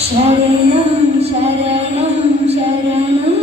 शरणं शरणं शरणं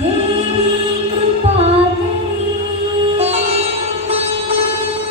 देवी कृपाकरी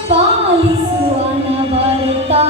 पालिसु अनवरता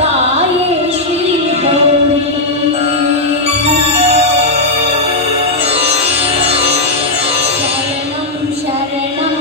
ताये श्री गौरी शरणं शरणं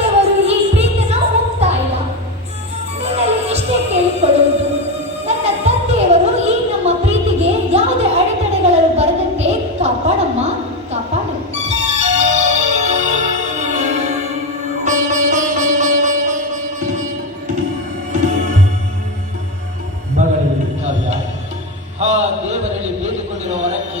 ದೇವರಲ್ಲಿ ಬೇಡಿಕೊಂಡಿರುವ ವರಕ್ಕೆ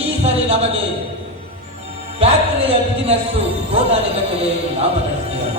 ಈ ಸರಿ ನಮಗೆ ಫ್ಯಾಕ್ಟರಿಯ ಬಿಸಿನೆಸ್ಸು ಕೋಟಾನುಗಟ್ಟಲೆ ಲಾಭ ಗಳಿಸ್ತೀರಮ್ಮ.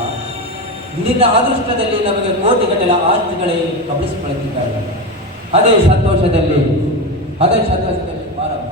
ನಿನ್ನ ಅದೃಷ್ಟದಲ್ಲಿ ನಮಗೆ ಕೋಟಿಗಟ್ಟಲೆ ಆಸ್ತಿಗಳೇ ಕಬಳಿಸಿಕೊಳ್ಳುತ್ತಿದ್ದಾರೆ. ಅದೇ ಸಂತೋಷದಲ್ಲಿ ಮಾರಮ್ಮ.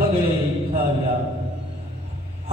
ಮಗಳೇ ಕಾವ್ಯ,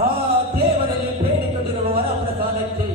ಆ ದೇವರಲ್ಲಿ ಬೇಡಿಕೊಂಡಿರುವ ವರಪ್ರಸಾದಕ್ಕೆ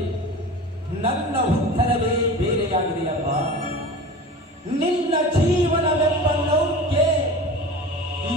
ನನ್ನ ಉತ್ತರವೇ ಬೇರೆಯಾಗಿದೆಯಪ್ಪ. ನಿನ್ನ ಜೀವನವೆಂಬ ನೌಕೆ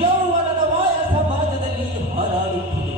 ಯೌವನದ ವಾಯ ಸಮಾಜದಲ್ಲಿ ಹಾರಾಡುತ್ತಿದೆ.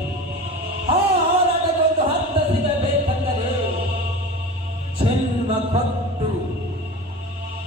ಆ ಹಾರಾಟಕ್ಕೊಂದು ಹಂತ ಸಿಗಬೇಕೆಂದರೆ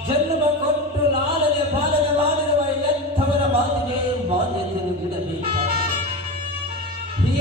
ಜನ್ಮ ಕೊಟ್ಟು ಲಾಲನೆ ಪಾಲನೆ ಮಾಡಿರುವ ಎಂಥವರ ಮಾತಿಗೆ ಮಾನ್ಯತೆಯನ್ನು ನೀಡಬೇಕಾಗಿದೆ.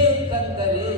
ಏಕೆಂದರೆ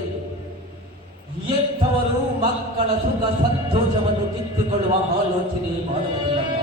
ಎಂಥವರು ಮಕ್ಕಳ ಸುಖ ಸಂತೋಷವನ್ನು ಕಿತ್ತುಕೊಳ್ಳುವ ಆಲೋಚನೆ ಮಾಡುವುದಿಲ್ಲಪ್ಪ.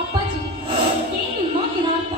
ಅಪ್ಪಾಜಿ, ಏನು ಮಾತಿನ ಅರ್ಥ?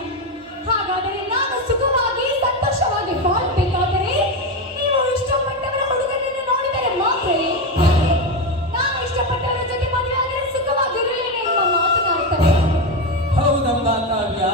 ಹಾಗಾದರೆ ನಾನು ಸುಖವಾಗಿ ಸಂತೋಷವಾಗಿ ಬಾಳ್ಬೇಕಾದರೆ ನೀವು ಇಷ್ಟಪಟ್ಟವರ ಹುಡುಗನನ್ನು ನೋಡಿದರೆ ಮಾತ್ರವೇ? ನಾನು ಇಷ್ಟಪಟ್ಟವರ ಜೊತೆ ಮದುವೆ ಆದರೆ ಸುಖವಾಗಿರಲಿಲ್ಲ ಎಂಬ ಮಾತನಾಡುತ್ತಾರೆ. ಹೌದಮ್ಮ ಕಾವ್ಯ,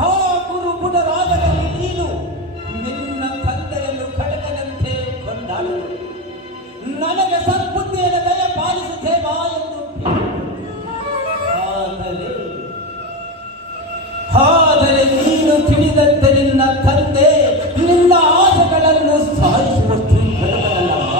ಹಾ ಗುರುಗುಣ ರಾಗದಲ್ಲಿ ನೀನು ನಿನ್ನ ತಂದೆಯನ್ನು ಕಳೆದಂತೆ ಕೊಂಡಾಡುವುದು, ನನಗೆ ಸದ್ಬುದ್ಧಿಯನ್ನು ದಯ ಪಾಲಿಸುತ್ತೇವಾ ಎಂದು ಆದರೆ ನೀನು ತಿಳಿದಂತೆ ನಿನ್ನ ತಂದೆ ನಿನ್ನ ಆಸೆಗಳನ್ನು ಸಾಧಿಸುವಷ್ಟು ಕಳೆದನಲ್ಲಮ್ಮ.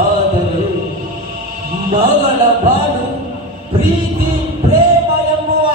ಆದರೆ ಮಗಳ ಬಾಳು ಪ್ರೀತಿ ಪ್ರೇಮ ಎಂಬುವ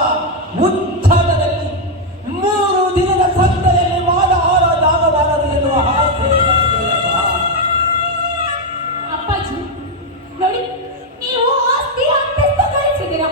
ಉತ್ಥಾನದಲ್ಲಿ 3 ದಿನದ ಸಂತೆಯಲ್ಲಿ ವಾದ ಆರಾಧಾಗಬಾರದು ಎನ್ನುವ ಆಸೆ ನನಗಿದೆಯಪ್ಪ. ಅಪ್ಪಾಜಿ ನೋಡಿ, ನೀವು ಆಸ್ತಿ ಅಂತಸ್ತು ಗಳಿಸಿದ್ದೀರಾ,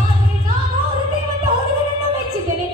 ಆದರೆ ನಾನು ಹೃದಯವಂತ ಹುಡುಗನನ್ನು ಮೆಚ್ಚಿದ್ದೇನೆ.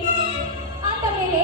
ಅಂದ ಮೇಲೆ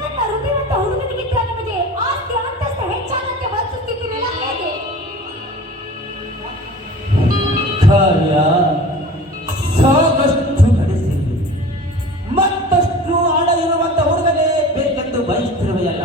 ನನ್ನ ಹೃದಯವಂತ ಹುಡುಗನಿಗಿಂತ ನಿಮಗೆ ಆಸ್ತಿ ಅಂತಸ್ತು ಹೆಚ್ಚಾದಂತೆ ವರ್ತಿಸುತ್ತಿದ್ದೀರಲ್ಲ, ಹೇಗೆ? ಕಾರ್ಯ ಸಾಕಷ್ಟು ಗಳಿಸಿದ್ದು ಮತ್ತಷ್ಟು ಹಣ ಇರುವಂತ ಹುಡುಗನೇ ಬೇಕೆಂದು ಬಯಸುತ್ತಿರುವೆಯಲ್ಲ.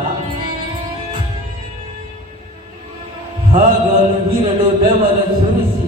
ಹಾಗಲು ಬೀರಲು ಬೆವರ ಸುರಿಸಿ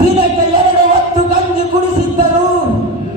ದಿನಕ್ಕೆ 2 ಹೊತ್ತು ಗಂಜಿ ಕುಡಿಸಿದ್ದರೂ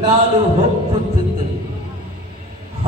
ನಾನು ಒಪ್ಪುತ್ತಿದ್ದೆ.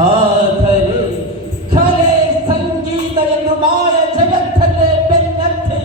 ಆದರೆ ಕಲೆ ಸಂಗೀತ ಎಂದು ಮಾಯ ಜಗತ್ತನ್ನೇ ಬೆನ್ನತ್ತಿ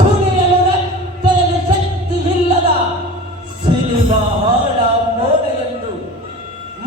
ದುನಿಯಲು ರಕ್ತದಲ್ಲಿ ಶಕ್ತಿ ಇಲ್ಲದ ಸಿನಿಮಾ ಹಾಡ ಮೋಡ ಎಂದು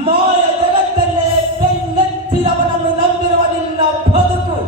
ಮಾಯ ಜಗತ್ತಲ್ಲೇ ಬೆನ್ನತ್ತಿದವನನ್ನು ನಂಬಿರುವ ನಿನ್ನ ಬದುಕು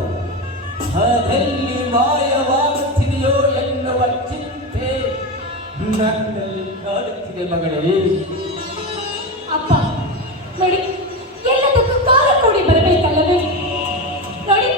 ಅದೆಲ್ಲಿ ಮಾಯವಾಗುತ್ತಿದೆಯೋ ಎನ್ನುವ ಚಿಂತೆ ನನ್ನಲ್ಲಿ ಕಾಡುತ್ತಿದೆ ಮಗಳೇ. ಅಪ್ಪ ನೋಡಿ, ಎಲ್ಲದಕ್ಕೂ ಕಾಲ ಕೂಡಿ ಬರಬೇಕಲ್ಲವೇ? ನೋಡಿ,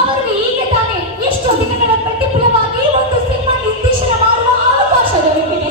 ಅವರಿಗೆ ಈಗ ತಾನೇ ಎಷ್ಟೋ ದಿನಗಳ ಪ್ರತಿಫಲವಾಗಿ ಒಂದು ಸಿನಿಮಾ ನಿರ್ದೇಶನ ಮಾಡುವ ಅವಕಾಶ ದೊರಕಿದೆ.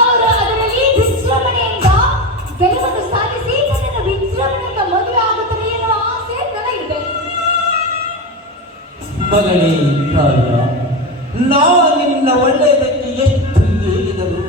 ಅವರು ಅದರಲ್ಲಿ ವಿಜೃಂಭಣೆಯಿಂದ ಗೆಲುವನ್ನು ಸಾಧಿಸಿ ನನ್ನನ್ನು ವಿಜೃಂಭಣೆಯಿಂದ ಮದುವೆ ಆಗುತ್ತದೆ ಎನ್ನುವ ಆಸೆ ನನಗಿದೆ. ಮಗಳೇ ಕಾವ್ಯ, ನಿನ್ನ ಒಳ್ಳೆಯದಕ್ಕೆ ಎಷ್ಟು ಹೇಳಿದರು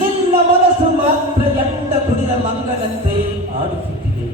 ನಿನ್ನ ಮನಸ್ಸು ಮಾತ್ರ ಎಂಡ ಕುಡಿದ ಮಂಗನಂತೆ ಆಡಿಸುತ್ತಿದೆ.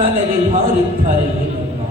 ನನಗೆ ಯಾರಿದ್ದಾರೆ ಏನಮ್ಮ?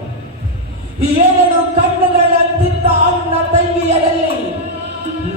2 ಕಣ್ಣುಗಳಂತಿದ್ದ ಅಣ್ಣ ತಂಗಿಯರಲ್ಲಿ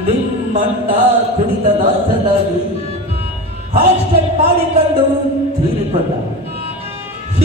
ನಿಮ್ಮಣ್ಣ ಕುಡಿದ ದಾಸನಾಗಿ ಹಾಸ್ಟೆಲ್ ಮಾಡಿಕೊಂಡು ತೀರಿಕೊಂಡ.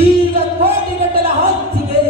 ಈಗ ಕೋಟಿಗಟ್ಟಲ ಆಸ್ತಿಗೆ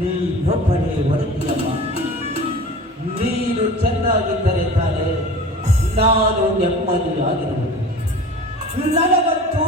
ನೀನೊಬ್ಬನೇ ಹೊರಟಿಯಮ್ಮ. ನೀನು ಚೆನ್ನಾಗಿದ್ದರೆ ತಾನೇ ನಾನು ನೆಮ್ಮದಿಯಾಗಿರುವುದು. ನನಗಂತೂ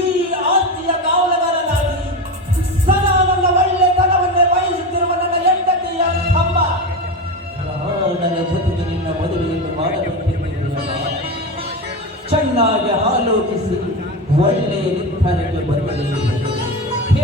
ಈ ಆಸ್ತಿಯ ಕಾವಲುಗಾರನಾಗಿ ಸದಾ ನನ್ನ ಒಳ್ಳೆತನವನ್ನೇ ಬಯಸುತ್ತಿರುವ ನನ್ನ ಹೆಂಡತಿಯ ಅಮ್ಮ ನನ್ನ ಜೊತೆಗೆ ನಿನ್ನ ಮದುವೆಯನ್ನು ಮಾಡಬೇಕೆಂದಿರುವುದಲ್ಲ. ಚೆನ್ನಾಗಿ ಆಲೋಚಿಸಿ ಒಳ್ಳೆಯ ನಿರ್ಧಾರಕ್ಕೆ ಬರಬೇಕು.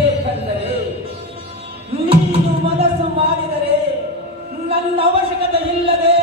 ಏಕೆಂದರೆ ನೀನು ಮನಸ್ಸು ಮಾಡಿದರೆ ನನ್ನ ಅವಶ್ಯಕತೆ ಇಲ್ಲದೆ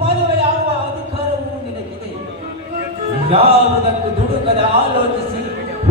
ಮದುವೆಯಾಗುವ ಅಧಿಕಾರವೂ ನಿನಗಿದೆ. ಯಾವುದಕ್ಕೂ ದುಡುಕದೆ ಆಲೋಚಿಸಿ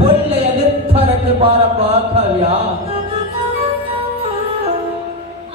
ಒಳ್ಳೆಯ ನಿರ್ಧಾರಕ್ಕೆ ಬಾರಪ್ಪ ಕಾವ್ಯ.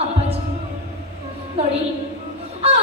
ಅಪ್ಪಾಜಿ ನೋಡಿ, ಆ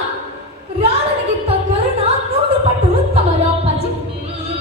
ರಾಣನಿಗಿಂತ ಕರುಣ 100 ಪಟ್ಟು ಉತ್ತಮರು ಅಪ್ಪಾಜಿ.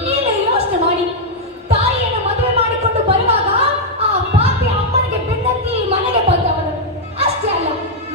ನೀವೇ ಯೋಚನೆ ಮಾಡಿ, ತಾಯಿಯನ್ನು ಮದುವೆ ಮಾಡಿಕೊಂಡು ಬರುವಾಗ ಆ ಪಾಪಿ ಅಮ್ಮನಿಗೆ ಬೆನ್ನತ್ತಿ ಮನೆಗೆ ಬಂದವನು. ಅಷ್ಟೇ ಅಲ್ಲ,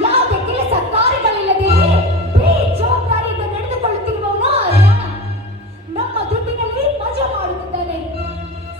ಯಾವುದೇ ಕೆಲಸ ಕಾರ್ಯಗಳಿಲ್ಲದೆ ಬೇಜವಾಬ್ದಾರಿಯಿಂದ ನಡೆದುಕೊಳ್ಳುತ್ತಿರುವವನು ಆ ರಾಣ. ನಮ್ಮ ದುಡ್ಡಿನಲ್ಲಿ ಮಜಾ ಮಾಡುತ್ತಿದ್ದಾನೆ,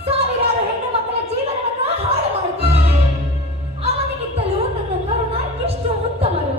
ಸಾವಿರಾರು ಹೆಣ್ಣು ಮಕ್ಕಳ ಜೀವನವನ್ನು ಹಾಳು ಮಾಡುತ್ತಿದ್ದಾನೆ. ಅವನಿಗಿಂತಲೂ ನನ್ನ ಕರುಣ ಎಷ್ಟು ಉತ್ತಮರು.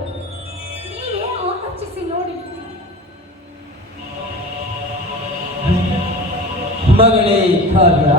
ಮಗಳೇ ಕಾವ್ಯ,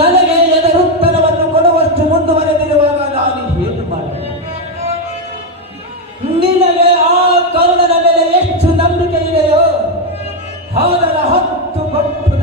ನನಗೆ ಎದರುತ್ತರವನ್ನು ಕೊಡುವಷ್ಟು ಮುಂದುವರೆದಿರುವಾಗ ನಾನು ಏನು ಮಾಡಲಿ? ನಿನಗೆ ಆ ಕರುಣನ ಮೇಲೆ ಎಷ್ಟು ನಂಬಿಕೆ ಇದೆಯೋ ಅದರ 10 ಪಟ್ಟು